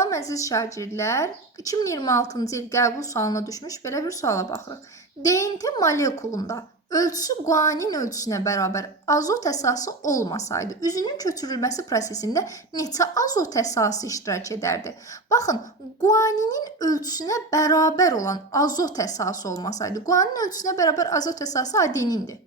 Salam əziz şagirdlər, 2026-cı il qəbul sualına düşmüş belə bir suala baxırıq. DNT molekulunda ölçüsü guanin ölçüsünə bərabər azot əsası olmasaydı, üzünün köçürülməsi prosesində neçə azot əsası iştirak edərdi? Baxın, guaninin ölçüsünə bərabər olan azot əsası olmasaydı, guaninin ölçüsünə bərabər azot əsası adenindir.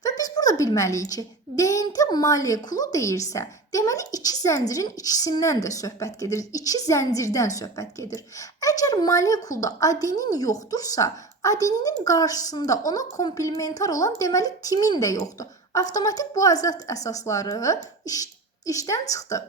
Və biz burada bilməliyik ki, DNT molekulu deyirsə, deməli iki zəncirin ikisindən də söhbət gedir. İki zəncirdən söhbət gedir. Əgər molekulda adenin yoxdursa, adeninin qarşısında ona komplementar olan deməli timin də yoxdur. Avtomatik bu azot əsasları işdən çıxdı.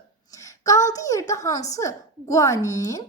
Qaldı yerdə hansı? Guanin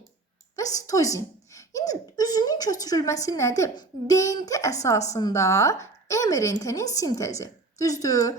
və sitozin. İndi üzünün köçürülməsi nədir? DNT əsasında mRNA-nin sintezi. Düzdür?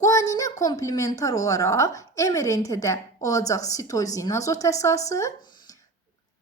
Guaninə komplementar olaraq mRNA-də olacaq sitozin azot əsası,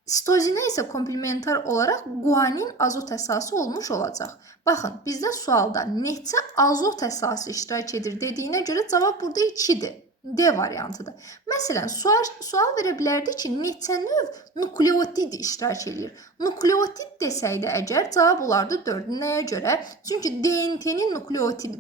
sitozinə isə komplementar olaraq guanin azot əsası olmuş olacaq. Baxın, bizdə sualda neçə azot əsası iştirak edir dediyinə görə cavab burada 2-dir. D variantıdır. Məsələn, sual verə bilərdi ki, neçə növ nukleotid iştirak edir? Nukleotid desəydə əgər cavab olardı 4. Nəyə görə? Çünki DNT-nin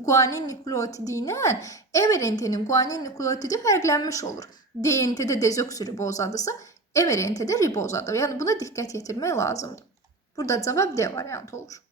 guanin nukleotidi ilə mRNA-nin guanin nukleotidi fərqlənmiş olur. DNT-də dezoksiribozadısa, mRNA-də ribozadır. Yəni buna diqqət yetirmək lazımdır. Burada cavab D variantı olur.